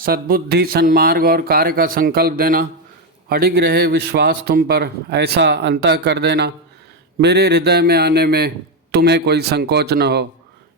सद्बुद्धि, सन्मार्ग और कार्य का संकल्प देना, अडिग रहे विश्वास तुम पर, ऐसा अंतः कर देना, मेरे हृदय में आने में तुम्हें कोई संकोच न हो।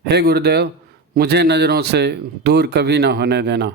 हे गुरुदेव, मुझे नज़रों से दूर कभी न होने देना।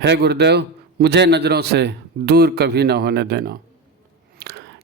हे गुरुदेव, मुझे नज़रों से दूर कभी न होने देना।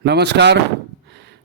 नमस्कार,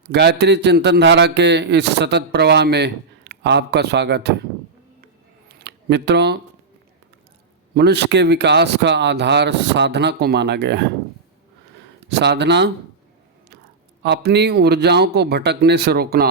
गायत्री चिंतन धारा के इस सतत प्रवाह में आपका स्वागत है। मित्रों, मनुष्य के विकास का आधार साधना को माना गया है। साधना अपनी ऊर्जाओं को भटकने से रोकना,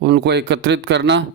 उनको एकत्रित करना,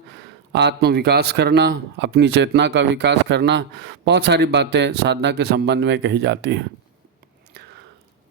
आत्म विकास करना, अपनी चेतना का विकास करना, बहुत सारी बातें साधना के संबंध में कही जाती हैं।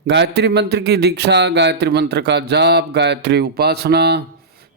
गायत्री मंत्र की दीक्षा, गायत्री मंत्र का जाप, गायत्री उपासना,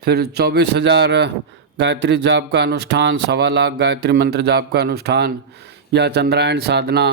फिर 24,000 गायत्री जाप का अनुष्ठान, 1.25 लाख गायत्री मंत्र जाप का अनुष्ठान या चंद्रायण साधना,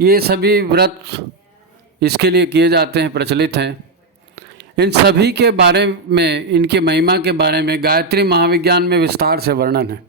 ये सभी व्रत इसके लिए किए जाते हैं, प्रचलित हैं। इन सभी के बारे में, इनके महिमा के बारे में गायत्री महाविज्ञान में विस्तार से वर्णन है।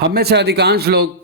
हम में से अधिकांश लोग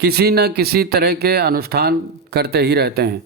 किसी न किसी तरह के अनुष्ठान करते ही रहते हैं।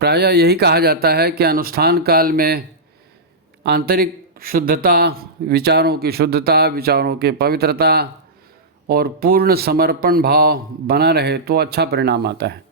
प्रायः यही कहा जाता है कि अनुष्ठान काल में आंतरिक शुद्धता, विचारों की शुद्धता, विचारों की पवित्रता और पूर्ण समर्पण भाव बना रहे तो अच्छा परिणाम आता है।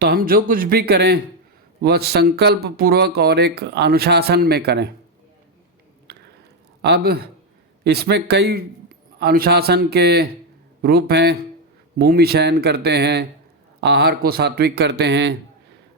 तो हम जो कुछ भी करें वह संकल्प पूर्वक और एक अनुशासन में करें। अब इसमें कई अनुशासन के रूप हैं। भूमि शयन करते हैं, आहार को सात्विक करते हैं,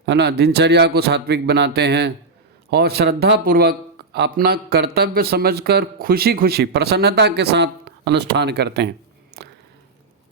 है ना, दिनचर्या को सात्विक बनाते हैं और श्रद्धापूर्वक अपना कर्तव्य समझकर खुशी खुशी प्रसन्नता के साथ अनुष्ठान करते हैं।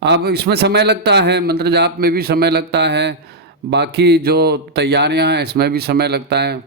अब इसमें समय लगता है, मंत्र जाप में भी समय लगता है, बाकी जो तैयारियां हैं इसमें भी समय लगता है।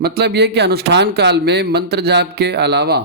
मतलब ये कि अनुष्ठान काल में मंत्र जाप के अलावा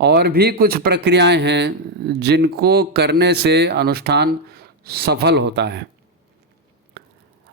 और भी कुछ प्रक्रियाएं हैं जिनको करने से अनुष्ठान सफल होता है।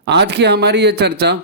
आज की हमारी ये चर्चा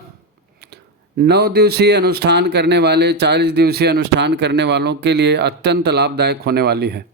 9 दिवसीय अनुष्ठान करने वाले, 40 दिवसीय अनुष्ठान करने वालों के लिए अत्यंत लाभदायक होने वाली है,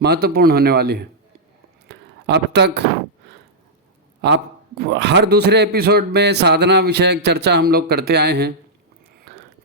महत्वपूर्ण होने वाली है। अब तक आप हर दूसरे एपिसोड में साधना विषयक चर्चा हम लोग करते आए हैं,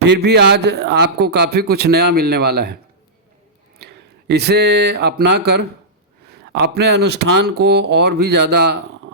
फिर भी आज आपको काफ़ी कुछ नया मिलने वाला है। इसे अपनाकर अपने अनुष्ठान को और भी ज़्यादा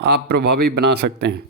आप प्रभावी बना सकते हैं।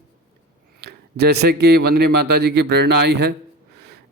जैसे कि वंदनी माता जी की प्रेरणा आई है,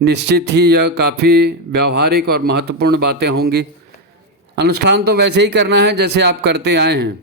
निश्चित ही यह काफ़ी व्यावहारिक और महत्वपूर्ण बातें होंगी। अनुष्ठान तो वैसे ही करना है जैसे आप करते आए हैं,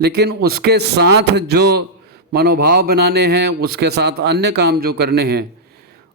लेकिन उसके साथ जो मनोभाव बनाने हैं, उसके साथ अन्य काम जो करने हैं,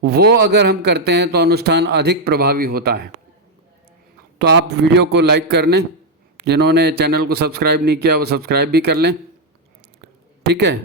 वो अगर हम करते हैं तो अनुष्ठान अधिक प्रभावी होता है। तो आप वीडियो को लाइक कर लें, जिन्होंने चैनल को सब्सक्राइब नहीं किया वो सब्सक्राइब भी कर लें, ठीक है।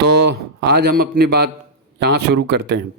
तो आज हम अपनी बात यहाँ शुरू करते हैं।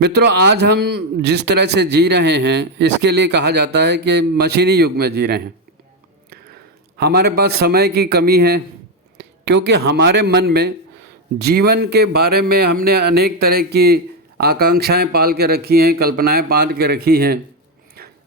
मित्रों, आज हम जिस तरह से जी रहे हैं इसके लिए कहा जाता है कि मशीनी युग में जी रहे हैं। हमारे पास समय की कमी है, क्योंकि हमारे मन में जीवन के बारे में हमने अनेक तरह की आकांक्षाएं पाल के रखी हैं, कल्पनाएं पाल के रखी हैं।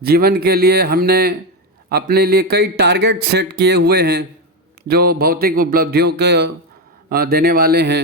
जीवन के लिए हमने अपने लिए कई टारगेट सेट किए हुए हैं जो भौतिक उपलब्धियों के देने वाले हैं।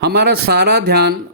हमारा सारा ध्यान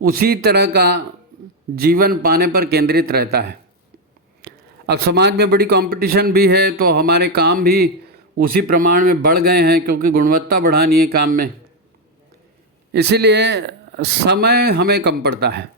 उसी तरह का जीवन पाने पर केंद्रित रहता है। अब समाज में बड़ी कंपटीशन भी है, तो हमारे काम भी उसी प्रमाण में बढ़ गए हैं, क्योंकि गुणवत्ता बढ़ानी है काम में। इसीलिए समय हमें कम पड़ता है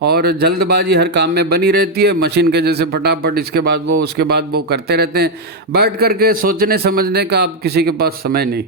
और जल्दबाजी हर काम में बनी रहती है। मशीन के जैसे फटाफट इसके बाद वो, उसके बाद वो करते रहते हैं। बैठ करके सोचने समझने का अब किसी के पास समय नहीं।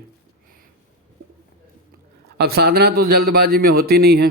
अब साधना तो जल्दबाजी में होती नहीं है।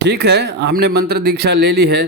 ठीक है, हमने मंत्र दीक्षा ले ली है,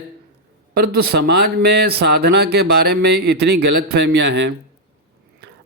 परंतु समाज में साधना के बारे में इतनी गलतफहमियां हैं।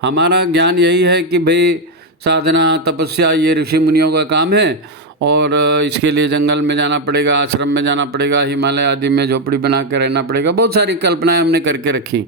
हमारा ज्ञान यही है कि भाई साधना, तपस्या ये ऋषि मुनियों का काम है और इसके लिए जंगल में जाना पड़ेगा, आश्रम में जाना पड़ेगा, हिमालय आदि में झोपड़ी बना के रहना पड़ेगा। बहुत सारी कल्पनाएं हमने करके रखी।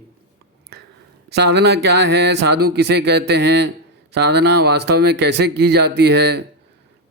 साधना क्या है, साधु किसे कहते हैं, साधना वास्तव में कैसे की जाती है,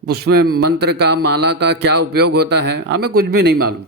उसमें मंत्र का, माला का क्या उपयोग होता है, हमें कुछ भी नहीं मालूम।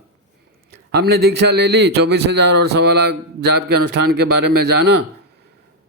हमने दीक्षा ले ली, 24,000 और 1.25 लाख जाप के अनुष्ठान के बारे में जाना,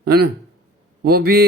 है ना, वो भी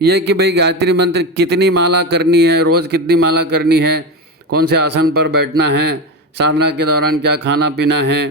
ये कि भाई गायत्री मंत्र कितनी माला करनी है, रोज़ कितनी माला करनी है, कौन से आसन पर बैठना है, साधना के दौरान क्या खाना पीना है,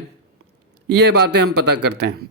ये बातें हम पता करते हैं।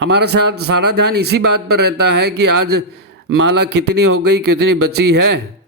हमारा साथ सारा ध्यान इसी बात पर रहता है कि आज माला कितनी हो गई, कितनी बची है,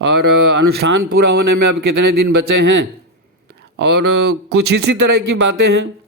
और अनुष्ठान पूरा होने में अब कितने दिन बचे हैं, और कुछ इसी तरह की बातें हैं।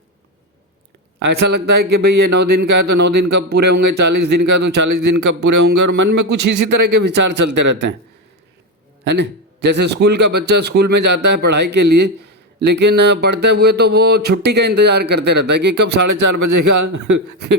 ऐसा लगता है कि भाई ये 9 दिन का है तो 9 दिन कब पूरे होंगे, 40 दिन का है तो 40 दिन कब पूरे होंगे, और मन में कुछ इसी तरह के विचार चलते रहते हैं, है ना। जैसे स्कूल का बच्चा स्कूल में जाता है पढ़ाई के लिए, लेकिन पढ़ते हुए तो वो छुट्टी का इंतज़ार करते रहता है कि कब 4:30 बजेगा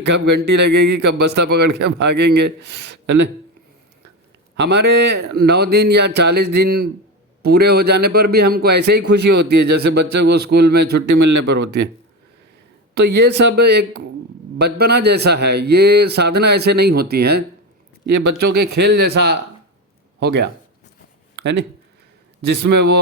कब घंटी लगेगी, कब बस्ता पकड़ के भागेंगे, है ना। हमारे 9 दिन या 40 दिन पूरे हो जाने पर भी हमको ऐसे ही खुशी होती है जैसे बच्चे को स्कूल में छुट्टी मिलने पर होती है। तो ये सब एक बचपना जैसा है, ये साधना ऐसे नहीं होती है, ये बच्चों के खेल जैसा हो गया, है नहीं, जिसमें वो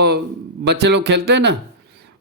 बच्चे लोग खेलते हैं ना,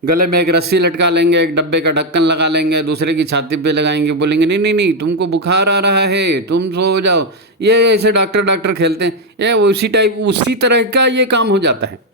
गले में एक रस्सी लटका लेंगे, एक डब्बे का ढक्कन लगा लेंगे, दूसरे की छाती पे लगाएंगे, बोलेंगे नहीं नहीं नहीं तुमको बुखार आ रहा है, तुम सो जाओ। ये ऐसे डॉक्टर खेलते हैं, ये उसी तरह का ये काम हो जाता है।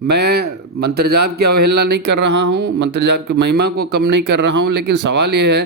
मैं मंत्र जाप की अवहेलना नहीं कर रहा हूँ, मंत्र जाप की महिमा को कम नहीं कर रहा हूँ, लेकिन सवाल ये है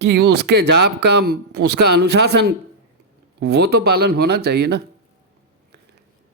कि उसके जाप का, उसका अनुशासन वो तो पालन होना चाहिए ना।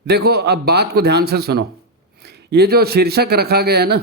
देखो अब बात को ध्यान से सुनो, ये जो शीर्षक रखा गया है ना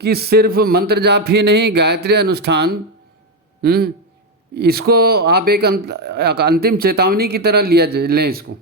कि सिर्फ मंत्र जाप ही नहीं, गायत्री अनुष्ठान, इसको आप एक अंतिम चेतावनी की तरह लें इसको,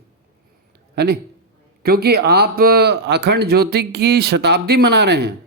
है नहीं, क्योंकि आप अखंड ज्योति की शताब्दी मना रहे हैं,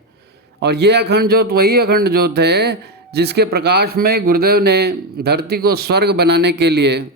और ये अखंड ज्योत वही अखंड ज्योत है जिसके प्रकाश में गुरुदेव ने धरती को स्वर्ग बनाने के लिए,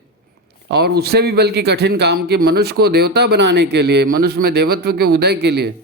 और उससे भी बल्कि कठिन काम की मनुष्य को देवता बनाने के लिए, मनुष्य में देवत्व के उदय के लिए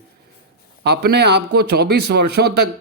अपने आप को 24 वर्षों तक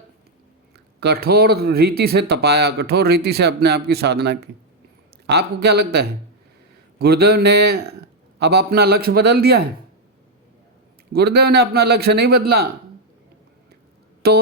कठोर रीति से तपाया, कठोर रीति से अपने आप की साधना की। आपको क्या लगता है गुरुदेव ने अब अपना लक्ष्य बदल दिया है? गुरुदेव ने अपना लक्ष्य नहीं बदला। तो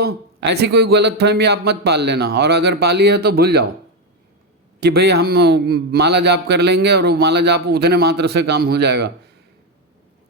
ऐसी कोई गलतफहमी आप मत पाल लेना, और अगर पाली है तो भूल जाओ कि भाई हम माला जाप कर लेंगे और वो माला जाप उतने मात्र से काम हो जाएगा।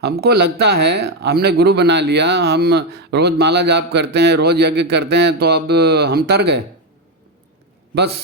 हमको लगता है हमने गुरु बना लिया, हम रोज़ माला जाप करते हैं, रोज़ यज्ञ करते हैं, तो अब हम तर गए, बस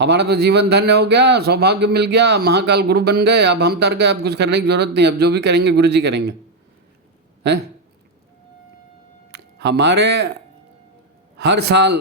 हमारा तो जीवन धन्य हो गया, सौभाग्य मिल गया, महाकाल गुरु बन गए, अब हम तर गए, अब कुछ करने की ज़रूरत नहीं, अब जो भी करेंगे गुरु जी करेंगे, हैं। हमारे हर साल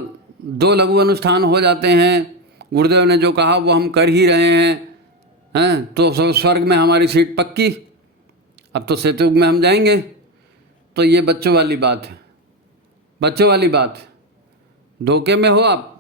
2 लघु अनुष्ठान हो जाते हैं, गुरुदेव ने जो कहा वो हम कर ही रहे हैं, तो स्वर्ग में हमारी सीट पक्की, अब तो सतयुग में हम जाएंगे। तो ये बच्चों वाली बात है, बच्चों वाली बात, धोखे में हो आप।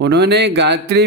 उन्होंने गायत्री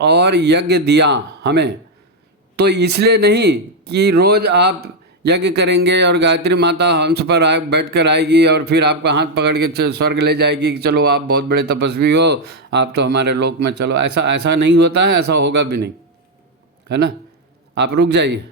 और यज्ञ दिया हमें तो इसलिए नहीं कि रोज़ आप यज्ञ करेंगे और गायत्री माता हंस पर बैठ कर आएगी और फिर आपका हाथ पकड़ के स्वर्ग ले जाएगी कि चलो आप बहुत बड़े तपस्वी हो, आप तो हमारे लोक में चलो। ऐसा नहीं होता है, ऐसा होगा भी नहीं, है ना। आप रुक जाइए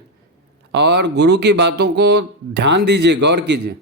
और गुरु की बातों को ध्यान दीजिए, गौर कीजिए।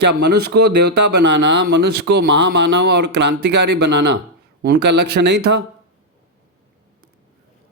क्या मनुष्य को देवता बनाना, मनुष्य को महामानव और क्रांतिकारी बनाना उनका लक्ष्य नहीं था?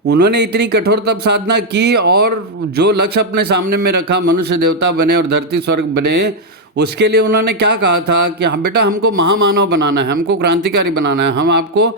उन्होंने इतनी कठोर तप साधना की और जो लक्ष्य अपने सामने में रखा, मनुष्य देवता बने और धरती स्वर्ग बने, उसके लिए उन्होंने क्या कहा था कि हाँ बेटा हमको महामानव बनाना है, हमको क्रांतिकारी बनाना है, हम आपको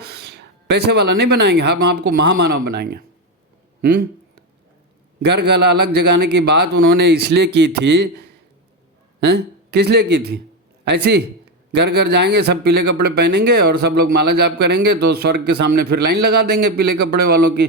पैसे वाला नहीं बनाएंगे, हम आपको महामानव बनाएंगे। घर गला अलग जगाने की बात उन्होंने इसलिए की थी, किस लिए की थी? ऐसी घर घर जाएंगे, सब पीले कपड़े पहनेंगे और सब लोग माला जाप करेंगे तो स्वर्ग के सामने फिर लाइन लगा देंगे पीले कपड़े वालों की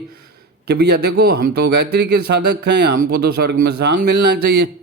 कि भैया देखो हम तो गायत्री के साधक हैं, हमको तो स्वर्ग में स्थान मिलना चाहिए,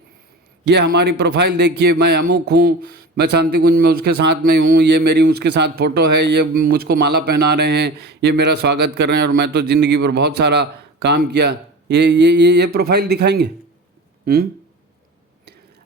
ये हमारी प्रोफाइल देखिए, मैं अमुक हूँ, मैं शांति कुंज में उसके साथ में हूँ, ये मेरी उसके साथ फ़ोटो है, ये मुझको माला पहना रहे हैं, ये मेरा स्वागत कर रहे हैं और मैं तो ज़िंदगी पर बहुत सारा काम किया, ये प्रोफाइल दिखाएंगे।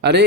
अरे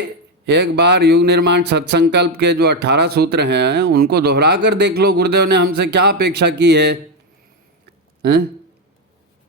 एक बार युग निर्माण सत्संकल्प के जो 18 सूत्र हैं उनको दोहरा कर देख लो, गुरुदेव ने हमसे क्या अपेक्षा की है,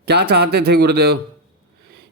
क्या चाहते थे गुरुदेव?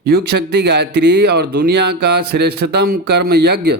युग शक्ति गायत्री और दुनिया का श्रेष्ठतम कर्म यज्ञ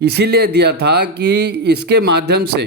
इसीलिए दिया था कि इसके माध्यम से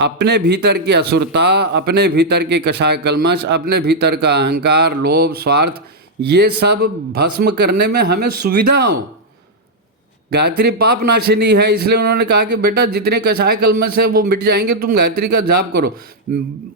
अपने भीतर की असुरता, अपने भीतर के कषाय कल्मश, अपने भीतर का अहंकार, लोभ, स्वार्थ, ये सब भस्म करने में हमें सुविधा हो। गायत्री पाप नाशिनी है, इसलिए उन्होंने कहा कि बेटा जितने कषाय कल्मश है वो मिट जाएंगे, तुम गायत्री का जाप करो।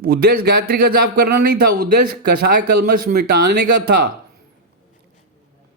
उद्देश्य गायत्री का जाप करना नहीं था, उद्देश्य कषाय कल्मश मिटाने का था,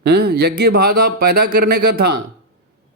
यज्ञ भाव पैदा करने का था,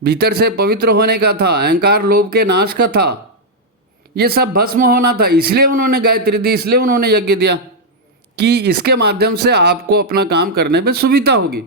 भीतर से पवित्र होने का था, अहंकार लोभ के नाश का था, ये सब भस्म होना था। इसलिए उन्होंने गायत्री दी, इसलिए उन्होंने यज्ञ दिया कि इसके माध्यम से आपको अपना काम करने में सुविधा होगी।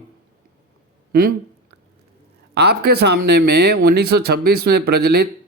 आपके सामने में 1926 में प्रज्वलित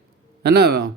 है ना,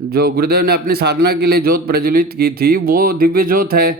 जो गुरुदेव ने अपनी साधना के लिए ज्योत प्रज्वलित की थी, वो दिव्य ज्योत है,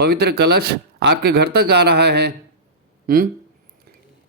पवित्र कलश आपके घर तक आ रहा है।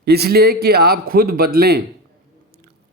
इसलिए कि आप खुद बदलें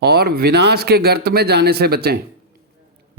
और विनाश के गर्त में जाने से बचें।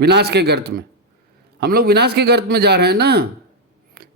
विनाश के गर्त में, हम लोग विनाश के गर्त में जा रहे हैं ना।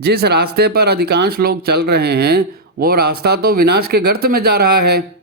जिस रास्ते पर अधिकांश लोग चल रहे हैं वो रास्ता तो विनाश के गर्त में जा रहा है।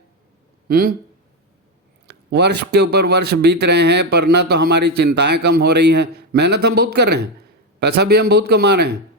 वर्ष के ऊपर वर्ष बीत रहे हैं पर ना तो हमारी चिंताएं कम हो रही हैं। मेहनत हम बहुत कर रहे हैं, पैसा भी हम बहुत कमा रहे हैं,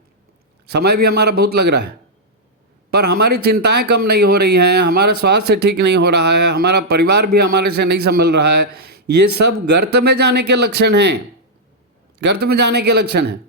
समय भी हमारा बहुत लग रहा है, पर हमारी चिंताएं कम नहीं हो रही हैं, हमारा स्वास्थ्य ठीक नहीं हो रहा है, हमारा परिवार भी हमारे से नहीं संभल रहा है। ये सब गर्त में जाने के लक्षण हैं, गर्त में जाने के लक्षण हैं।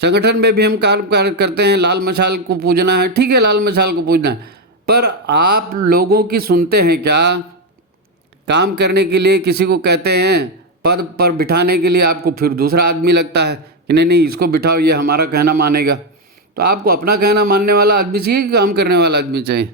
संगठन में भी हम कार्य करते हैं, लाल मशाल को पूजना है, ठीक है, लाल मशाल को पूजना है, पर आप लोगों की सुनते हैं क्या? काम करने के लिए किसी को कहते हैं, पद पर बिठाने के लिए आपको फिर दूसरा आदमी लगता है कि नहीं नहीं इसको बिठाओ, ये हमारा कहना मानेगा। तो आपको अपना कहना मानने वाला आदमी चाहिए कि काम करने वाला आदमी चाहिए?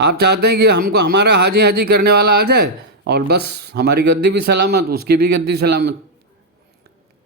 आप चाहते हैं कि हमको हमारा हाजी हाजी करने वाला आ जाए और बस हमारी गद्दी भी सलामत, उसकी भी गद्दी सलामत।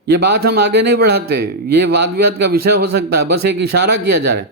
ये बात हम आगे नहीं बढ़ाते, ये वाद विवाद का विषय हो सकता है। बस एक इशारा किया जाए,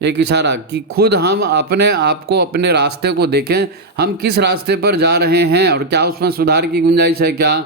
एक इशारा कि खुद हम अपने आप को, अपने रास्ते को देखें, हम किस रास्ते पर जा रहे हैं और क्या उसमें सुधार की गुंजाइश है क्या।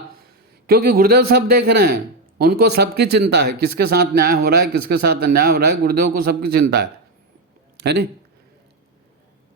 क्योंकि गुरुदेव सब देख रहे हैं, उनको सबकी चिंता है, किसके साथ न्याय हो रहा है, किसके साथ अन्याय हो रहा है, गुरुदेव को सबकी चिंता है नहीं।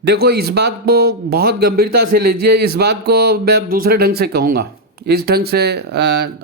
देखो, इस बात को बहुत गंभीरता से लीजिए। इस बात को मैं दूसरे ढंग से कहूँगा, इस ढंग से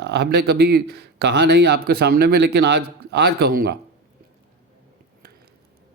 हमने कभी कहा नहीं आपके सामने में, लेकिन आज कहूँगा।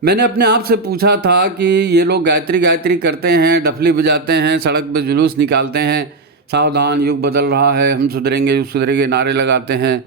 मैंने अपने आप से पूछा था कि ये लोग गायत्री गायत्री करते हैं, डफली बजाते हैं, सड़क पे जुलूस निकालते हैं, सावधान युग बदल रहा है, हम सुधरेंगे युग सुधरेंगे, नारे लगाते हैं,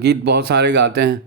गीत बहुत सारे गाते हैं।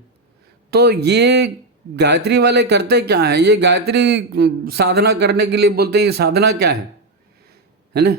तो ये गायत्री वाले करते क्या हैं? ये गायत्री साधना करने के लिए बोलते हैं, ये साधना क्या है ना?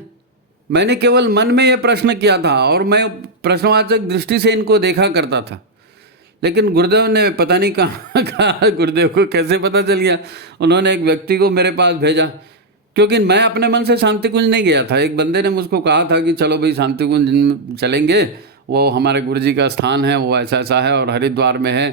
मैंने केवल मन में ये प्रश्न किया था और मैं प्रश्नवाचक दृष्टि से इनको देखा करता था, लेकिन गुरुदेव ने पता नहीं कहाँ गुरुदेव को कैसे पता चल गया, उन्होंने एक व्यक्ति को मेरे पास भेजा, क्योंकि मैं अपने मन से शांति कुंज नहीं गया था। एक बंदे ने मुझको कहा था कि चलो भाई शांति कुंज चलेंगे, वो हमारे गुरुजी का स्थान है, वो ऐसा ऐसा है और हरिद्वार में है,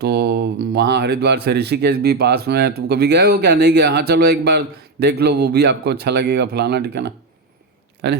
तो वहाँ हरिद्वार से ऋषिकेश भी पास में है, तुम कभी गए हो क्या? नहीं गया? हाँ चलो एक बार देख लो, वो भी आपको अच्छा लगेगा, फलाना ठिकाना। अरे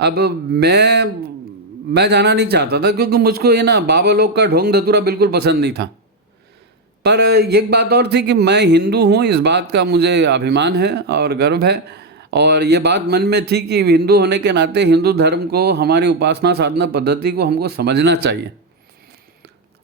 अब मैं जाना नहीं चाहता था, क्योंकि मुझको ये ना बाबा लोग का ढोंग धतूरा बिल्कुल पसंद नहीं था। पर एक बात और थी कि मैं हिंदू हूँ, इस बात का मुझे अभिमान है और गर्व है, और ये बात मन में थी कि हिंदू होने के नाते हिंदू धर्म को, हमारी उपासना साधना पद्धति को हमको समझना चाहिए।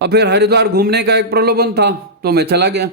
और फिर हरिद्वार घूमने का एक प्रलोभन था तो मैं चला गया।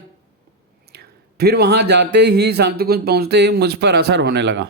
फिर वहाँ जाते ही, शांति कुंज पहुँचते ही मुझ पर असर होने लगा,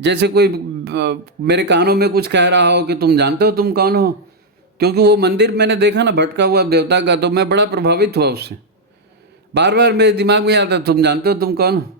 जैसे कोई मेरे कानों में कुछ कह रहा हो कि तुम जानते हो तुम कौन हो। क्योंकि वो मंदिर मैंने देखा ना भटका हुआ देवता का, तो मैं बड़ा प्रभावित हुआ उससे। बार बार मेरे दिमाग में आता, तुम जानते हो तुम कौन हो।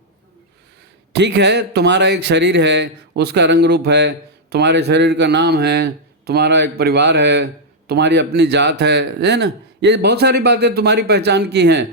ठीक है, तुम्हारा एक शरीर है, उसका रंग रूप है, तुम्हारे शरीर का नाम है, तुम्हारा एक परिवार है, तुम्हारी अपनी जात है ना, ये बहुत सारी बातें तुम्हारी पहचान की हैं,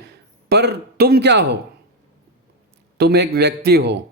पर तुम क्या हो? तुम एक व्यक्ति हो।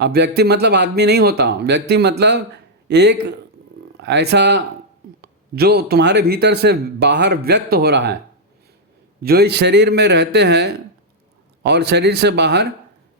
अब व्यक्ति मतलब आदमी नहीं होता, व्यक्ति मतलब एक ऐसा जो तुम्हारे भीतर से बाहर व्यक्त हो रहा है, जो इस शरीर में रहते हैं और शरीर से बाहर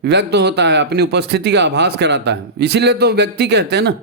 व्यक्त होता है, अपनी उपस्थिति का आभास कराता है। इसीलिए तो व्यक्ति कहते हैं ना,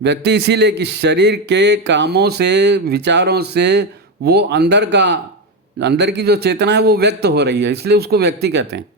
व्यक्ति इसीलिए कि शरीर के कामों से, विचारों से वो अंदर की जो चेतना है वो व्यक्त हो रही है, इसलिए उसको व्यक्ति कहते हैं।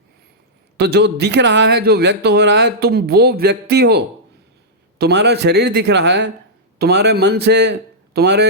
तो जो दिख रहा है, जो व्यक्त हो रहा है, तुम वो व्यक्ति हो। तुम्हारा शरीर दिख रहा है, तुम्हारे मन से तुम्हारे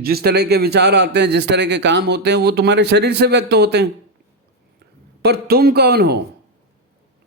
जिस तरह के विचार आते हैं, जिस तरह के काम होते हैं, वो तुम्हारे शरीर से व्यक्त होते हैं। पर तुम कौन हो?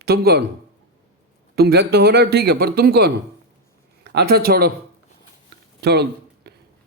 तुम कौन हो? तुम व्यक्त हो रहे हो ठीक है, पर तुम कौन हो? अच्छा छोड़ो छोड़ो,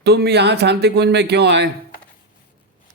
तुम यहाँ शांति कुंज में क्यों आए?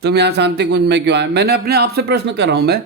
तुम यहाँ शांति कुंज में क्यों आए? मैंने अपने आप से प्रश्न कर रहा हूँ। मैं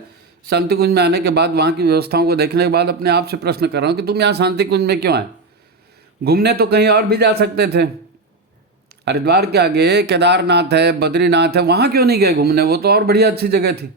शांति कुंज में आने के बाद, वहाँ की व्यवस्थाओं को देखने के बाद अपने आप से प्रश्न कर रहा हूँ कि तुम यहाँ शांति कुंज में क्यों आए? घूमने तो कहीं और भी जा सकते थे। हरिद्वार के आगे केदारनाथ है, बद्रीनाथ है, वहाँ क्यों नहीं गए घूमने? वो तो और बढ़िया अच्छी जगह थी।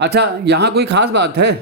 अच्छा, यहाँ कोई खास बात है?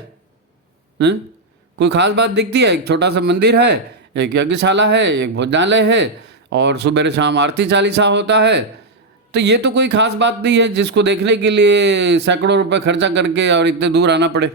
कोई खास बात दिखती है? एक छोटा सा मंदिर है, एक यज्ञशाला है, एक भोजनालय है, और सुबह शाम आरती चालीसा होता है। तो ये तो कोई खास बात नहीं है जिसको देखने के लिए सैकड़ों रुपए खर्चा करके और इतने दूर आना पड़े।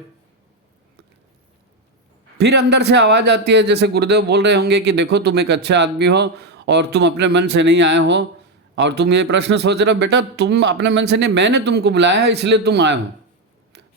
फिर अंदर से आवाज़ आती है, जैसे गुरुदेव बोल रहे होंगे कि देखो तुम एक अच्छे आदमी हो और तुम अपने मन से नहीं आए हो, और तुम ये प्रश्न सोच रहे हो, बेटा तुम अपने मन से नहीं, मैंने तुमको बुलाया है इसलिए तुम आए हो।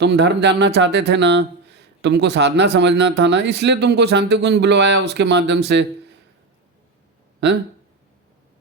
तुम धर्म जानना चाहते थे ना, तुमको साधना समझना था ना, इसलिए तुमको शांति कुंज बुलवाया उसके माध्यम से।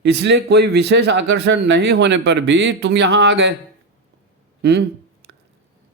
इसलिए कोई विशेष आकर्षण नहीं होने पर भी तुम यहाँ आ गए।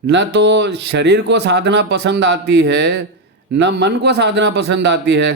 न तो शरीर को साधना पसंद आती है, न मन को साधना पसंद आती है।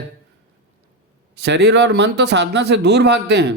शरीर और मन तो साधना से दूर भागते हैं,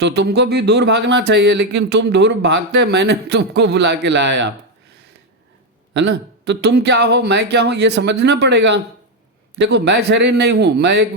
तो तुमको भी दूर भागना चाहिए, लेकिन तुम दूर भागते, मैंने तुमको बुला के लाया, आप है ना। तो तुम क्या हो, मैं क्या हूँ, ये समझना पड़ेगा। देखो मैं शरीर नहीं हूँ, मैं एक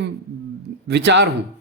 विचार हूँ।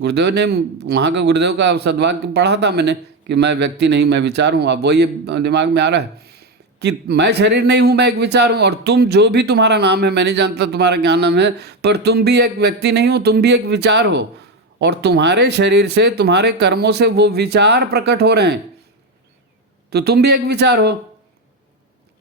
गुरुदेव ने, वहाँ का गुरुदेव का सद्वाक्य पढ़ा था मैंने कि मैं व्यक्ति नहीं, मैं विचार हूँ। अब वो ये दिमाग में आ रहा है कि मैं शरीर नहीं हूँ, मैं एक विचार हूँ। और तुम जो भी तुम्हारा नाम है, मैं नहीं जानता तुम्हारा क्या नाम है, पर तुम भी एक व्यक्ति नहीं हो, तुम भी एक विचार हो। और तुम्हारे शरीर से, तुम्हारे कर्मों से वो विचार प्रकट हो रहे हैं, तो तुम भी एक विचार हो।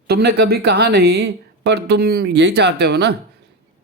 तुमने कभी कहा नहीं, पर तुम यही चाहते हो ना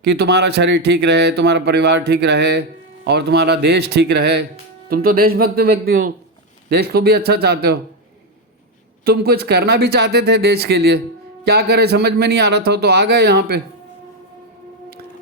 कि तुम्हारा शरीर ठीक रहे, तुम्हारा परिवार ठीक रहे और तुम्हारा देश ठीक रहे। तुम तो देशभक्त व्यक्ति हो, देश को भी अच्छा चाहते हो। तुम कुछ करना भी चाहते थे देश के लिए, क्या करें समझ में नहीं आ रहा था, तो आ गए यहाँ पे।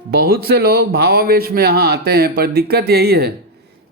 बहुत से लोग भावावेश में यहाँ आते हैं, पर दिक्कत यही है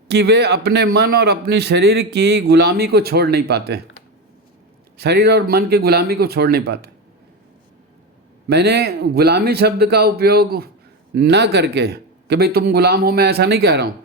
कि वे अपने मन और अपनी शरीर की गुलामी को छोड़ नहीं पाते। शरीर और मन की गुलामी को छोड़ नहीं पाते। मैंने गुलामी शब्द का उपयोग न करके कि भाई तुम गुलाम हो, मैं ऐसा नहीं कह रहा हूँ,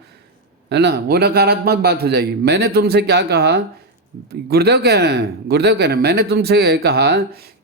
है ना, वो नकारात्मक बात हो जाएगी। मैंने तुमसे क्या कहा, गुरुदेव कह रहे हैं, मैंने तुमसे कहा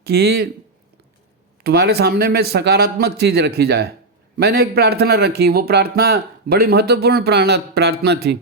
कि तुम्हारे सामने में सकारात्मक चीज़ रखी जाए। मैंने एक प्रार्थना रखी, वो प्रार्थना बड़ी महत्वपूर्ण प्रार्थना थी।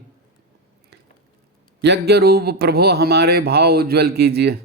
यज्ञ रूप प्रभो हमारे भाव उज्ज्वल कीजिए।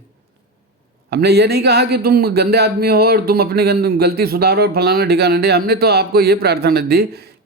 हमने ये नहीं कहा कि तुम गंदे आदमी हो और तुम अपनी गलती सुधारो और फलाना ठिकाना नहीं। हमने तो आपको ये प्रार्थना दी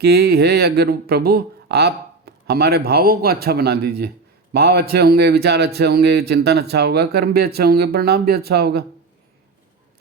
कि हे यज्ञ रूप प्रभु, आप हमारे भावों को अच्छा बना दीजिए। भाव अच्छे होंगे, विचार अच्छे होंगे, चिंतन अच्छा होगा, कर्म भी अच्छे होंगे, परिणाम भी अच्छा होगा,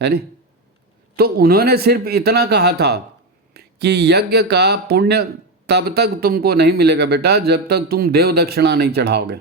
है नहीं। तो उन्होंने सिर्फ इतना कहा था कि यज्ञ का पुण्य तब तक तुमको नहीं मिलेगा बेटा जब तक तुम देव दक्षिणा नहीं चढ़ाओगे।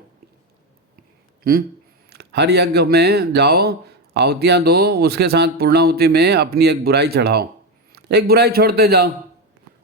हर यज्ञ में जाओ, आहुतियाँ दो, उसके साथ पूर्णाहुति में अपनी एक बुराई चढ़ाओ, एक बुराई छोड़ते जाओ,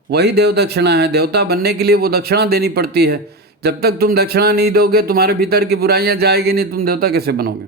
वही देव दक्षिणा है। देवता बनने के लिए वो दक्षिणा देनी पड़ती है। जब तक तुम दक्षिणा नहीं दोगे, तुम्हारे भीतर की बुराइयाँ जाएगी नहीं, तुम देवता कैसे बनोगे?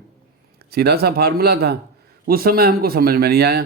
सीधा सा फार्मूला था, उस समय हमको समझ में नहीं आया।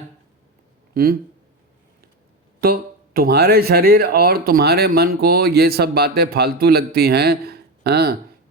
तो तुम्हारे शरीर और तुम्हारे मन को ये सब बातें फालतू लगती हैं।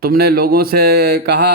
तुमने लोगों से कहा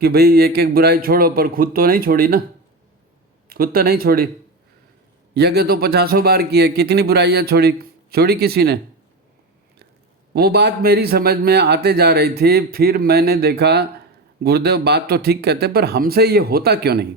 कि भाई एक एक बुराई छोड़ो, पर खुद तो नहीं छोड़ी ना, खुद तो नहीं छोड़ी। यज्ञ तो 50 बार किए, कितनी बुराइयाँ छोड़ी किसी ने? वो बात मेरी समझ में आते जा रही थी। फिर मैंने देखा गुरुदेव बात तो ठीक कहते, पर हमसे ये होता क्यों नहीं,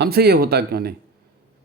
हमसे ये होता क्यों नहीं?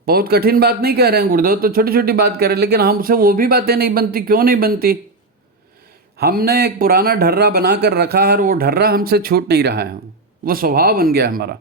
बहुत कठिन बात नहीं कह रहे हैं गुरुदेव, तो छोटी छोटी बात कह रहे हैं, लेकिन हमसे वो भी बातें नहीं बनती। क्यों नहीं बनती? हमने एक पुराना ढर्रा बना कर रखा है और वो ढर्रा हमसे छूट नहीं रहा है, वो स्वभाव बन गया हमारा।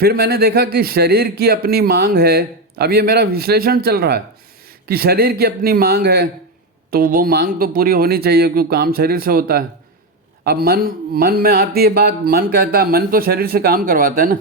फिर मैंने देखा कि शरीर की अपनी मांग है। अब ये मेरा विश्लेषण चल रहा है कि शरीर की अपनी मांग है, तो वो मांग तो पूरी होनी चाहिए, क्योंकि काम शरीर से होता है। अब मन में आती है बात, मन कहता है, मन तो शरीर से काम करवाता है ना,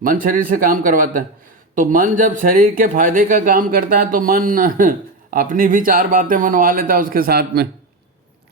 मन शरीर से काम करवाता है। तो मन जब शरीर के फायदे का काम करता है तो मन अपनी भी 4 बातें मनवा लेता उसके साथ में,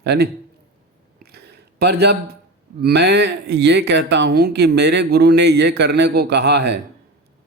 है नहीं। पर जब मैं ये कहता हूँ कि मेरे गुरु ने ये करने को कहा है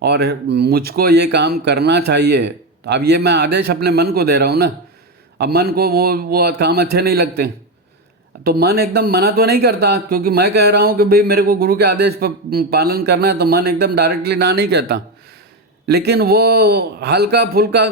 और मुझको ये काम करना चाहिए, तो अब ये मैं आदेश अपने मन को दे रहा हूँ ना। अब मन को वो काम अच्छे नहीं लगते, तो मन एकदम मना तो नहीं करता, क्योंकि मैं कह रहा हूँ कि भाई मेरे को गुरु के आदेश पर पालन करना है, तो मन एकदम डायरेक्टली ना नहीं कहता, लेकिन वो हल्का फुल्का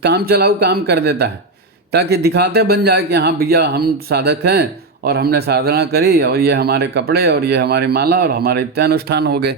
काम चलाऊ काम कर देता है, ताकि दिखाते बन जाए कि हाँ भैया हम साधक हैं और हमने साधना करी और ये हमारे कपड़े और ये हमारी माला और हमारे इतने अनुष्ठान हो गए।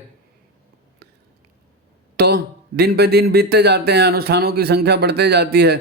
तो दिन पे दिन बीतते जाते हैं, अनुष्ठानों की संख्या बढ़ते जाती है,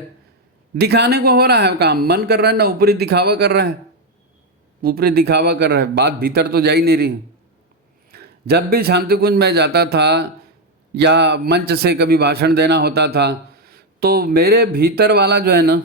दिखाने को हो रहा है काम, मन कर रहा है ना, ऊपरी दिखावा कर रहा है, ऊपरी दिखावा कर रहा है, बात भीतर तो जा ही नहीं रही। जब भी शांति कुंज में जाता था या मंच से कभी भाषण देना होता था, तो मेरे भीतर वाला जो है ना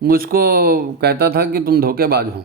मुझको कहता था कि तुम धोखेबाज हो,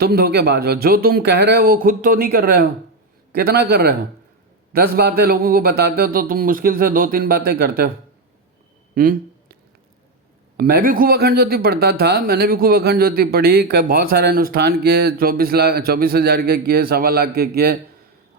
तुम धोखेबाज हो, जो तुम कह रहे हो वो खुद तो नहीं कर रहे हो, कितना कर रहे हो, 10 बातें लोगों को बताते हो तो तुम मुश्किल से 2-3 बातें करते हो। मैं भी खूब अखंड ज्योति पढ़ता था, मैंने भी खूब अखंड ज्योति पढ़ी, बहुत सारे अनुष्ठान किए, 24,000 के किए, 1.25 लाख के किए,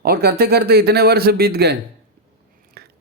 और करते करते इतने वर्ष बीत गए।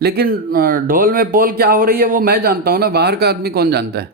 लेकिन ढोल में पोल क्या हो रही है वो मैं जानता हूँ ना, बाहर का आदमी कौन जानता है।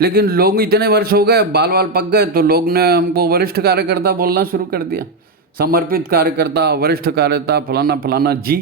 लेकिन लोग इतने वर्ष हो गए, बाल बाल पक गए, तो लोग ने हमको वरिष्ठ कार्यकर्ता बोलना शुरू कर दिया, समर्पित कार्यकर्ता, वरिष्ठ कार्यकर्ता, फलाना फलाना जी।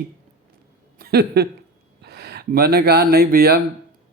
मैंने कहा नहीं भैया,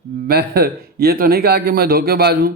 मैं ये तो नहीं कहा कि मैं धोखेबाज हूँ,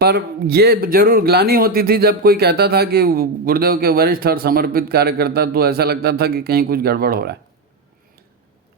पर ये जरूर ग्लानि होती थी जब कोई कहता था कि गुरुदेव के वरिष्ठ और समर्पित कार्यकर्ता, तो ऐसा लगता था कि कहीं कुछ गड़बड़ हो रहा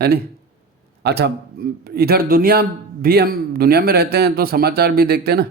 है नहीं। अच्छा, इधर दुनिया भी, हम दुनिया में रहते हैं तो समाचार भी देखते हैं ना,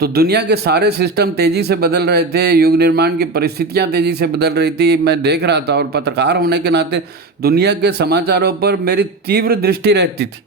तो दुनिया के सारे सिस्टम तेज़ी से बदल रहे थे, युग निर्माण की परिस्थितियां तेज़ी से बदल रही थी, मैं देख रहा था, और पत्रकार होने के नाते दुनिया के समाचारों पर मेरी तीव्र दृष्टि रहती थी।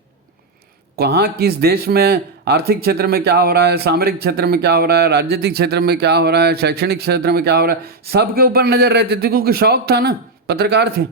कहाँ किस देश में आर्थिक क्षेत्र में क्या हो रहा है, सामरिक क्षेत्र में क्या हो रहा है, राजनीतिक क्षेत्र में क्या हो रहा है, शैक्षणिक क्षेत्र में क्या हो रहा है, सबके ऊपर नज़र रहती थी, क्योंकि शौक था ना, पत्रकार थे।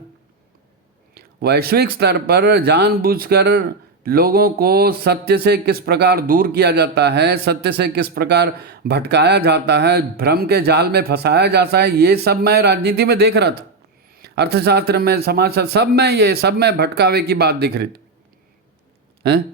वैश्विक स्तर पर जानबूझकर लोगों को सत्य से किस प्रकार दूर किया जाता है, सत्य से किस प्रकार भटकाया जाता है, भ्रम के जाल में फंसाया जाता है, ये सब मैं राजनीति में देख रहा था, अर्थशास्त्र में, समाजशास्त्र, सब में, ये सब में भटकावे की बात दिख रही थी हैं।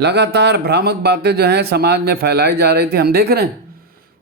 लगातार भ्रामक बातें जो हैं समाज में फैलाई जा रही थी, हम देख रहे हैं।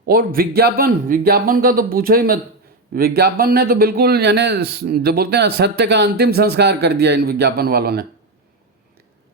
और विज्ञापन का तो पूछो ही मत, विज्ञापन ने तो बिल्कुल, यानी जो बोलते हैं ना, सत्य का अंतिम संस्कार कर दिया इन विज्ञापन वालों ने।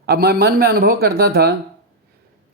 अब मैं मन में अनुभव करता था,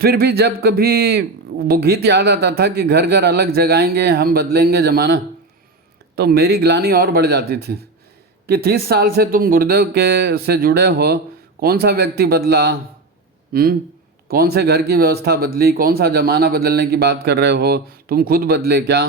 फिर भी जब कभी वो गीत याद आता था कि घर घर अलग जगाएंगे हम, बदलेंगे जमाना, तो मेरी ग्लानि और बढ़ जाती थी कि 30 साल से तुम गुरुदेव के से जुड़े हो, कौन सा व्यक्ति बदला, कौन से घर की व्यवस्था बदली, कौन सा जमाना बदलने की बात कर रहे हो, तुम खुद बदले क्या,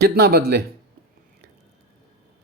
कितना बदले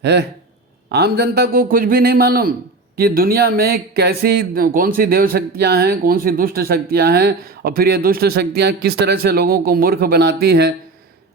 है। आम जनता को कुछ भी नहीं मालूम कि दुनिया में कौन सी देव शक्तियाँ हैं, कौन सी दुष्ट शक्तियाँ हैं, और फिर ये दुष्ट शक्तियाँ किस तरह से लोगों को मूर्ख बनाती हैं।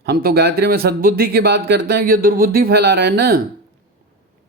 हम तो गायत्री में सद्बुद्धि की बात करते हैं, ये दुर्बुद्धि फैला रहे हैं ना,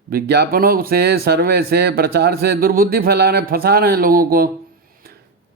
विज्ञापनों से, सर्वे से, प्रचार से दुर्बुद्धि फैला रहे हैं, फंसा रहे हैं लोगों को।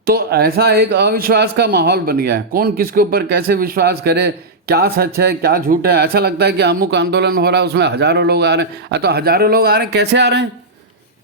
तो ऐसा एक अविश्वास का माहौल बन गया है, कौन किसके ऊपर कैसे विश्वास करे, क्या सच है क्या झूठ है। ऐसा लगता है कि अमुक आंदोलन हो रहा है, उसमें हजारों लोग आ रहे हैं, तो हजारों लोग आ रहे हैं, कैसे आ रहे हैं,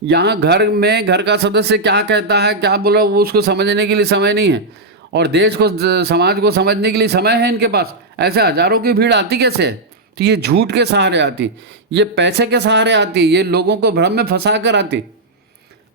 यहाँ घर में घर का सदस्य क्या कहता है, क्या बोला, वो उसको समझने के लिए समय नहीं है, और देश को, समाज को समझने के लिए समय है इनके पास। ऐसे हजारों की भीड़ आती कैसे है? तो ये झूठ के सहारे आती, ये पैसे के सहारे आती, ये लोगों को भ्रम में फंसा कर आती।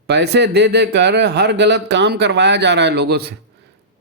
पैसे दे देकर हर गलत काम करवाया जा रहा है लोगों से,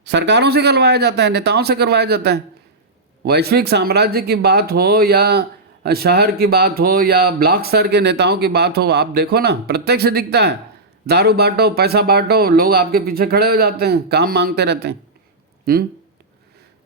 सरकारों से करवाया जाता है, नेताओं से करवाया जाता है। वैश्विक साम्राज्य की बात हो या शहर की बात हो या ब्लॉक स्तर के नेताओं की बात हो, आप देखो ना, प्रत्यक्ष दिखता है, दारू बांटो, पैसा बांटो, लोग आपके पीछे खड़े हो जाते हैं, काम मांगते रहते हैं।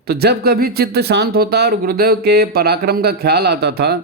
तो जब कभी चित्त शांत होता और गुरुदेव के पराक्रम का ख्याल आता था,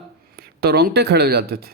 तो रोंगटे खड़े हो जाते थे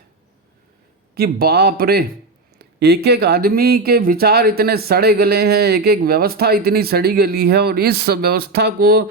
कि बाप रे, एक एक आदमी के विचार इतने सड़े गले हैं, एक एक व्यवस्था इतनी सड़ी गली है, और इस व्यवस्था को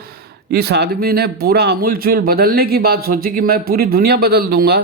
इस आदमी ने पूरा अमूलचूल बदलने की बात सोची कि मैं पूरी दुनिया बदल दूंगा।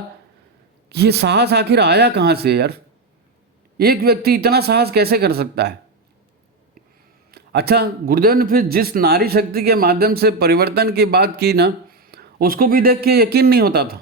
ये साहस आखिर आया कहाँ से यार? एक व्यक्ति इतना साहस कैसे कर सकता है? अच्छा, गुरुदेव ने फिर जिस नारी शक्ति के माध्यम से परिवर्तन की बात की ना, उसको भी देख के यकीन नहीं होता था,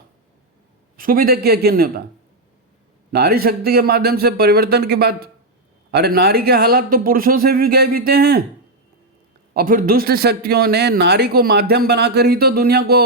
उसको भी देख के यकीन नहीं होता। नारी शक्ति के माध्यम से परिवर्तन की बात, अरे नारी के हालात तो पुरुषों से भी गए बीते हैं, और फिर दुष्ट शक्तियों ने नारी को माध्यम बनाकर ही तो दुनिया को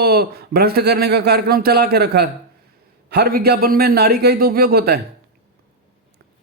भ्रष्ट करने का कार्यक्रम चला के रखा है। हर विज्ञापन में नारी का ही तो उपयोग होता है।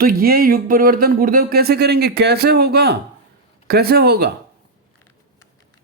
तो ये युग परिवर्तन गुरुदेव कैसे करेंगे, कैसे होगा, कैसे होगा?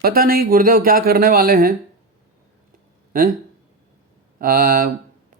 पता नहीं गुरुदेव क्या करने वाले हैं, हैं?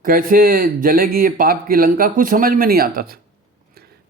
कैसे जलेगी ये पाप की लंका, कुछ समझ में नहीं आता था।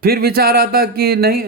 फिर विचार आता कि नहीं,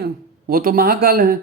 वो तो महाकाल है,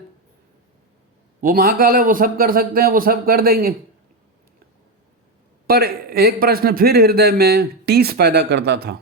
वो महाकाल है, वो सब कर सकते हैं, वो सब कर देंगे। पर एक प्रश्न फिर हृदय में टीस पैदा करता था,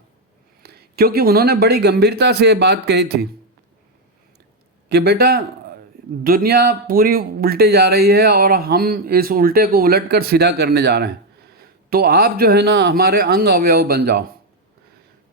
क्योंकि उन्होंने बड़ी गंभीरता से बात कही थी कि बेटा दुनिया पूरी उल्टे जा रही है और हम इस उल्टे को उलटकर सीधा करने जा रहे हैं, तो आप जो है ना हमारे अंग अवयव बन जाओ।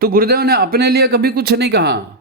तो गुरुदेव ने अपने लिए कभी कुछ नहीं कहा,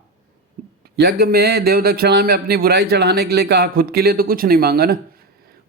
यज्ञ में देव दक्षिणा में अपनी बुराई चढ़ाने के लिए कहा, खुद के लिए तो कुछ नहीं मांगा ना।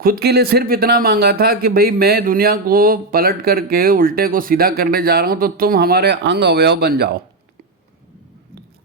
खुद के लिए सिर्फ इतना मांगा था कि भाई मैं दुनिया को पलट करके उल्टे को सीधा करने जा रहा हूं, तो तुम हमारे अंग अवयव बन जाओ,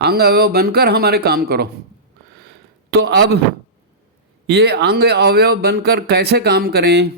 अंग अवयव बनकर हमारे काम करो। तो अब ये अंग अवयव बनकर कैसे काम करें,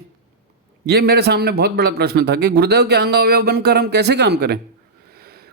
ये मेरे सामने बहुत बड़ा प्रश्न था कि गुरुदेव के अंग अवयव बनकर हम कैसे काम करें,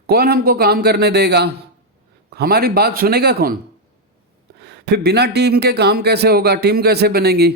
कौन हमको काम करने देगा, हमारी बात सुनेगा कौन? फिर बिना टीम के काम कैसे होगा, टीम कैसे बनेगी?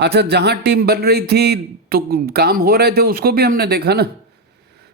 अच्छा, जहाँ टीम बन रही थी तो काम हो रहे थे, उसको भी हमने देखा ना।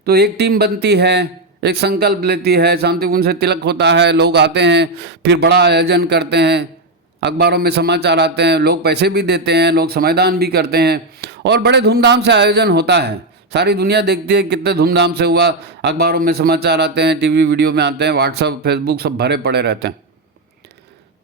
तो एक टीम बनती है, एक संकल्प लेती है, शांतिकुंज से तिलक होता है, लोग आते हैं, फिर बड़ा आयोजन करते हैं, अखबारों में समाचार आते हैं, लोग पैसे भी देते हैं, लोग समयदान भी करते हैं, और बड़े धूमधाम से आयोजन होता है। सारी दुनिया देखती है कितने धूमधाम से हुआ, अखबारों में समाचार आते हैं, टीवी वीडियो में आते हैं, व्हाट्सएप फेसबुक सब भरे पड़े रहते हैं।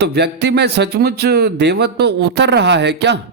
तो व्यक्ति में सचमुच देवत्व उतर रहा है क्या?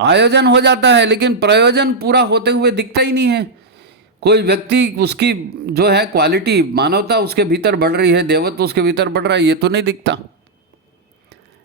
आयोजन हो जाता है लेकिन प्रयोजन पूरा होते हुए दिखता ही नहीं है। कोई व्यक्ति, उसकी जो है क्वालिटी, मानवता उसके भीतर बढ़ रही है, देवत्व उसके भीतर बढ़ रहा है, ये तो नहीं दिखता।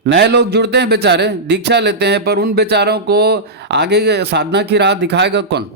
नए लोग जुड़ते हैं बेचारे, दीक्षा लेते हैं, पर उन बेचारों को आगे साधना की राह दिखाएगा कौन?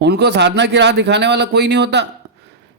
उनको साधना की राह दिखाने वाला कोई नहीं होता।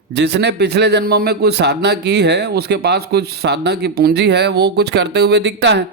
जिसने पिछले जन्मों में कुछ साधना की है, उसके पास कुछ साधना की पूंजी है, वो कुछ करते हुए दिखता है,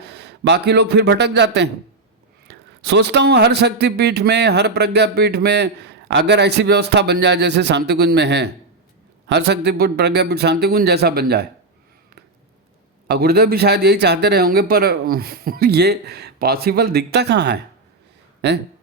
बाकी लोग फिर भटक जाते हैं। सोचता हूँ हर शक्तिपीठ में, हर प्रज्ञापीठ में अगर ऐसी व्यवस्था बन जाए जैसे शांतिकुंज में है, हर शक्तिपीठ प्रज्ञापीठ शांतिकुंज जैसा बन जाए, और गुरुदेव भी शायद यही चाहते रहे होंगे, पर ये पॉसिबल दिखता कहाँ है?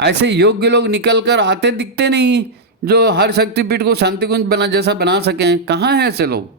ऐसे योग्य लोग निकल कर आते दिखते नहीं, जो हर शक्तिपीठ को शांतिकुंज जैसा बना सकें। कहाँ हैं ऐसे लोग?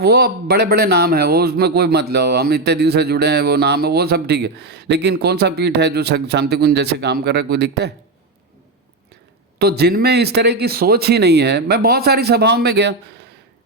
वो बड़े बड़े नाम है, वो उसमें कोई मतलब, हम इतने दिन से जुड़े हैं, वो नाम है, वो सब ठीक है, लेकिन कौन सा पीठ है जो शांतिकुंज जैसे काम कर रहा है? कोई दिखता है? तो जिनमें इस तरह की सोच ही नहीं है, मैं बहुत सारी सभाओं में गया,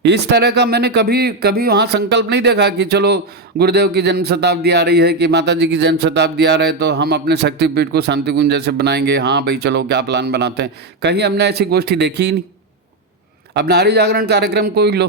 इस तरह का मैंने कभी वहाँ संकल्प नहीं देखा कि चलो गुरुदेव की जन्म शताब्दी आ रही है, कि माता जी की जन्म शताब्दी आ रहा है, तो हम अपने शक्तिपीठ को शांतिकुंज जैसे बनाएंगे। हाँ भाई चलो, क्या प्लान बनाते हैं? कहीं हमने ऐसी गोष्ठी देखी ही नहीं। अब नारी जागरण कार्यक्रम को ही लो,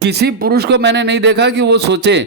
किसी पुरुष को मैंने नहीं देखा कि वो सोचे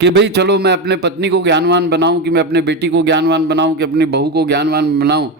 कि भाई चलो मैं अपने पत्नी को ज्ञानवान बनाऊं, कि मैं अपने बेटी को ज्ञानवान बनाऊं, कि अपनी बहू को ज्ञानवान बनाऊं,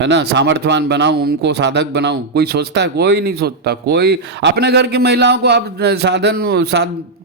है ना, सामर्थ्यवान बनाऊं, उनको साधक बनाऊं। कोई सोचता है? कोई नहीं सोचता। कोई अपने घर की महिलाओं को आप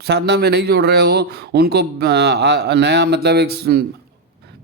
साधना में नहीं जोड़ रहे हो, उनको नया मतलब एक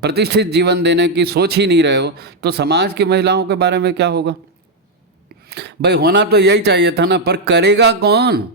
प्रतिष्ठित जीवन देने की सोच ही नहीं रहे हो, तो समाज की महिलाओं के बारे में क्या होगा? भाई होना तो यही चाहिए था ना, पर करेगा कौन?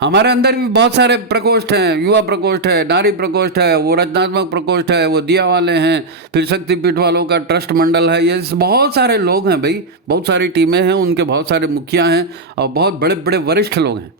हमारे अंदर भी बहुत सारे प्रकोष्ठ हैं, युवा प्रकोष्ठ है, नारी प्रकोष्ठ है, वो रचनात्मक प्रकोष्ठ है, वो दिया वाले हैं, फिर शक्तिपीठ वालों का ट्रस्ट मंडल है, ये बहुत सारे लोग हैं भाई, बहुत सारी टीमें हैं, उनके बहुत सारे मुखिया हैं, और बहुत बड़े बड़े वरिष्ठ लोग हैं,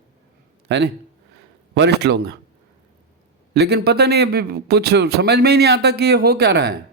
है नहीं, वरिष्ठ लोग हैं। लेकिन पता नहीं अभी कुछ समझ में ही नहीं आता कि ये हो क्या रहा है।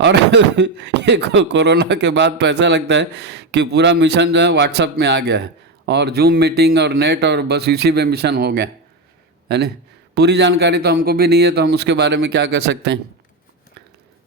और ये कोरोना के बाद तो ऐसा लगता है कि पूरा मिशन जो है व्हाट्सएप में आ गया है, और जूम मीटिंग और नेट, और बस इसी में मिशन हो गया, है ना। पूरी जानकारी तो हमको भी नहीं है, तो हम उसके बारे में क्या कर सकते हैं।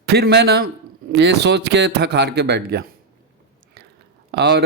फिर मैं ना ये सोच के थक हार के बैठ गया, और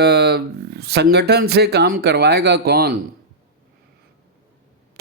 संगठन से काम करवाएगा कौन?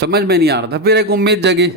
समझ में नहीं आ रहा था। फिर एक उम्मीद जगी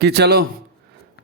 कि चलो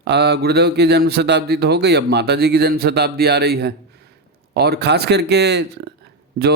गुरुदेव की जन्म शताब्दी तो हो गई, अब माता जी की जन्म शताब्दी आ रही है, और ख़ास करके जो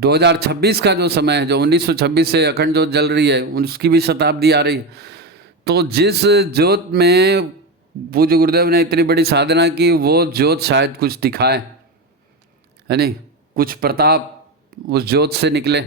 2026 का जो समय है, जो 1926 से अखंड ज्योत जल रही है, उसकी भी शताब्दी आ रही है। तो जिस ज्योत में पूज्य गुरुदेव ने इतनी बड़ी साधना की, वो ज्योत शायद कुछ दिखाए, है नहीं, कुछ प्रताप उस ज्योत से निकले,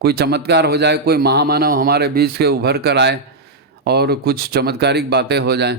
कोई चमत्कार हो जाए, कोई महामानव हमारे बीच के उभर कर आए और कुछ चमत्कारिक बातें हो जाएं।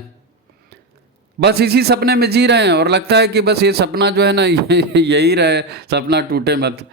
बस इसी सपने में जी रहे हैं, और लगता है कि बस ये सपना जो है ना यही रहे, सपना टूटे मत,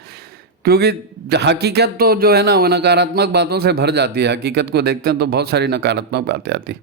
क्योंकि हकीकत तो जो है ना वो नकारात्मक बातों से भर जाती है। हकीकत को देखते हैं तो बहुत सारी नकारात्मक बातें आती।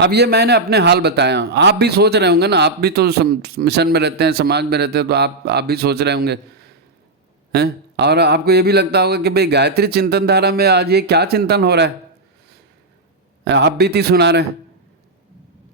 अब ये मैंने अपने हाल बताया, आप भी सोच रहे होंगे ना, आप भी तो मिशन में रहते हैं, समाज में रहते हैं, तो आप भी सोच रहे होंगे हैं, और आपको ये भी लगता होगा कि भाई गायत्री चिंतन धारा में आज ये क्या चिंतन हो रहा है, आप बीती सुना रहे हैं।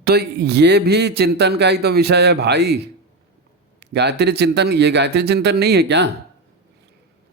तो ये भी चिंतन का ही तो विषय है भाई। गायत्री चिंतन, ये गायत्री चिंतन नहीं है क्या?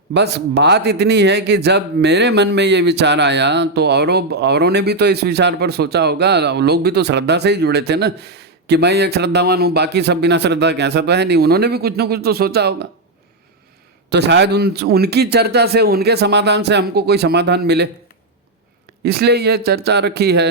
बस बात इतनी है कि जब मेरे मन में ये विचार आया तो औरों ने भी तो इस विचार पर सोचा होगा। लोग भी तो श्रद्धा से ही जुड़े थे ना, कि मैं एक श्रद्धावान हूँ, बाकी सब बिना श्रद्धा के, ऐसा तो है नहीं। उन्होंने भी कुछ ना कुछ तो सोचा होगा, तो शायद उनकी चर्चा से, उनके समाधान से हमको कोई समाधान मिले, इसलिए ये चर्चा रखी है।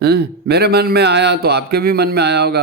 मेरे मन में आया तो आपके भी मन में आया होगा।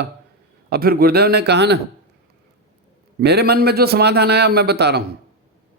और फिर गुरुदेव ने कहा ना, मेरे मन में जो समाधान आया मैं बता रहा हूँ,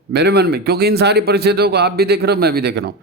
मेरे मन में, क्योंकि इन सारी परिस्थितियों को आप भी देख रहे हो, मैं भी देख रहा हूँ।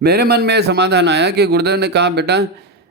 मेरे मन में समाधान आया कि गुरुदेव ने कहा, बेटा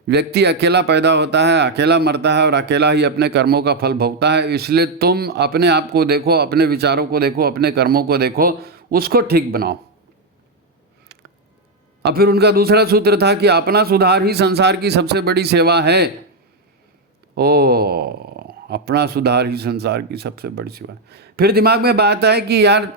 व्यक्ति अकेला पैदा होता है, अकेला मरता है और अकेला ही अपने कर्मों का फल भोगता है। इसलिए तुम अपने आप को देखो, अपने विचारों को देखो, अपने कर्मों को देखो, उसको ठीक बनाओ। अब फिर उनका दूसरा सूत्र था कि अपना सुधार ही संसार की सबसे बड़ी सेवा है। अपना सुधार ही संसार की सबसे बड़ी सेवा है। फिर दिमाग में बात आए कि यार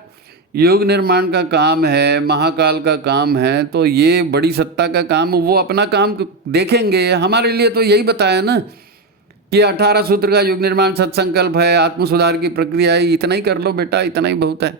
योग निर्माण का काम है, महाकाल का काम है, तो ये बड़ी सत्ता का काम, वो अपना काम देखेंगे। हमारे लिए तो यही बताया ना कि 18 सूत्र का योग निर्माण सत्संकल्प है, आत्म सुधार की प्रक्रिया है, इतना ही कर लो बेटा, इतना ही बहुत है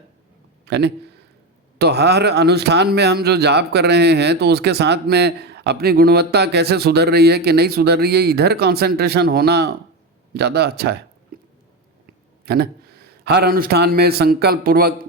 नहीं। तो हर अनुष्ठान में हम जो जाप कर रहे हैं, तो उसके साथ में अपनी गुणवत्ता कैसे सुधर रही है कि नहीं सुधर रही है, इधर कंसंट्रेशन होना ज़्यादा अच्छा है ना। हर अनुष्ठान में संकल्प पूर्वक,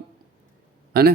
है ना,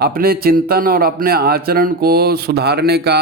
अपने चिंतन और अपने आचरण को सुधारने का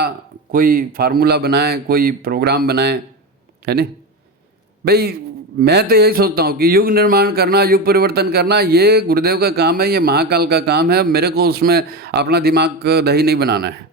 कोई फार्मूला बनाएं, कोई प्रोग्राम बनाएं, है ना भाई। मैं तो यही सोचता हूँ कि युग निर्माण करना, युग परिवर्तन करना, ये गुरुदेव का काम है, ये महाकाल का काम है। मेरे को उसमें अपना दिमाग दही नहीं बनाना है।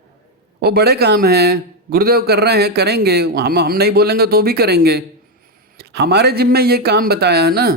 वो बड़े काम हैं, गुरुदेव कर रहे हैं, करेंगे, हम नहीं बोलेंगे तो भी करेंगे। हमारे जिम्मे ये काम बताया है ना,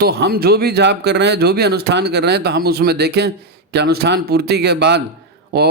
तो हम जो भी जाप कर रहे हैं, जो भी अनुष्ठान कर रहे हैं, तो हम उसमें देखें कि अनुष्ठान पूर्ति के बाद वो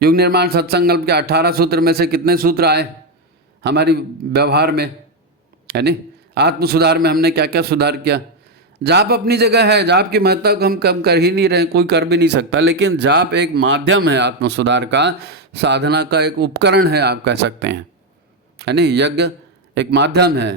युग निर्माण सत्संकल्प के 18 सूत्र में से कितने सूत्र आए हमारी व्यवहार में, है नहीं। आत्म सुधार में हमने क्या क्या सुधार किया। जाप अपनी जगह है, जाप की महत्ता को हम कम कर ही नहीं रहे, कोई कर भी नहीं सकता, लेकिन जाप एक माध्यम है आत्म सुधार का, साधना का एक उपकरण है, आप कह सकते हैं, है नहीं। यज्ञ एक माध्यम है,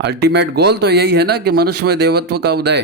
अल्टीमेट गोल तो यही है ना कि मनुष्य में देवत्व का उदय।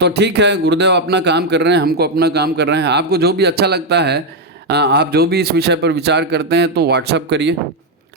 तो ठीक है, गुरुदेव अपना काम कर रहे हैं, हमको अपना काम कर रहे हैं। आपको जो भी अच्छा लगता है, आप जो भी इस विषय पर विचार करते हैं, तो व्हाट्सअप करिए,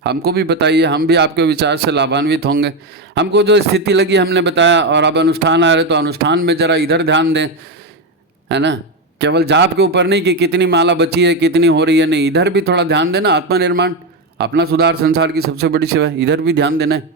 हमको भी बताइए, हम भी आपके विचार से लाभान्वित होंगे। हमको जो स्थिति लगी हमने बताया, और अब अनुष्ठान आ रहे तो अनुष्ठान में ज़रा इधर ध्यान दें, है ना। केवल जाप के ऊपर नहीं कि कितनी माला बची है, कितनी हो रही है, नहीं, इधर भी थोड़ा ध्यान देना। आत्मनिर्माण, अपना सुधार संसार की सबसे बड़ी सेवा है, इधर भी ध्यान देना है।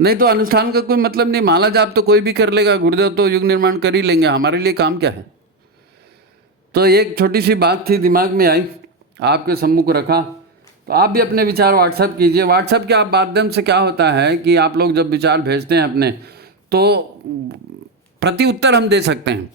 नहीं तो अनुष्ठान का कोई मतलब नहीं, माला जाप तो कोई भी कर लेगा, गुरुदेव तो युग निर्माण कर ही लेंगे, हमारे लिए काम क्या है। तो एक छोटी सी बात थी, दिमाग में आई, आपके सम्मुख रखा। तो आप भी अपने विचार व्हाट्सएप कीजिए। व्हाट्सएप के आप माध्यम से क्या होता है कि आप लोग जब विचार भेजते हैं अपने, तो प्रति उत्तर हम दे सकते हैं।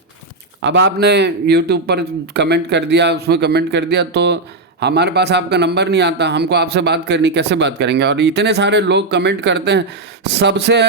अब आपने यूट्यूब पर कमेंट कर दिया, उसमें कमेंट कर दिया, तो हमारे पास आपका नंबर नहीं आता, हमको आपसे बात करनी, कैसे बात करेंगे। और इतने सारे लोग कमेंट करते हैं, सबसे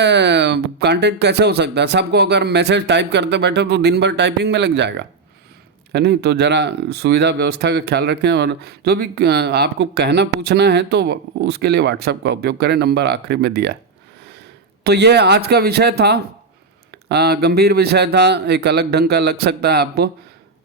कांटेक्ट कैसे हो सकता है। सबको अगर मैसेज टाइप करते बैठे तो दिन भर टाइपिंग में लग जाएगा, है नहीं। तो ज़रा सुविधा व्यवस्था का ख्याल रखें, और जो भी आपको कहना पूछना है तो उसके लिए व्हाट्सएप का उपयोग करें, नंबर आखिरी में दिया है। तो ये आज का विषय था, गंभीर विषय था, एक अलग ढंग का लग सकता है आपको,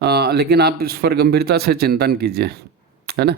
लेकिन आप इस पर गंभीरता से चिंतन कीजिए, है ना,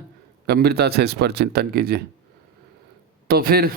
गंभीरता से इस पर चिंतन कीजिए। तो फिर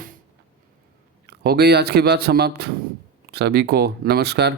हो गई आज की बात समाप्त। सभी को नमस्कार,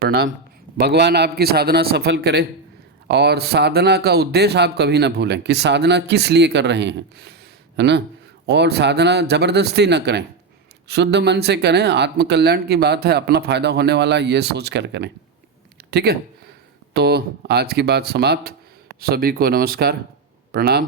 प्रणाम। भगवान आपकी साधना सफल करे, और साधना का उद्देश्य आप कभी ना भूलें कि साधना किस लिए कर रहे हैं, है ना। और साधना ज़बरदस्ती ना करें, शुद्ध मन से करें। आत्मकल्याण की बात है, अपना फ़ायदा होने वाला ये सोच कर करें, ठीक है। तो आज की बात समाप्त। सभी को नमस्कार, प्रणाम।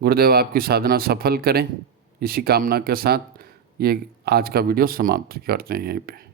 गुरुदेव आपकी साधना सफल करें, इसी कामना के साथ ये आज का वीडियो समाप्त करते हैं यहीं पे।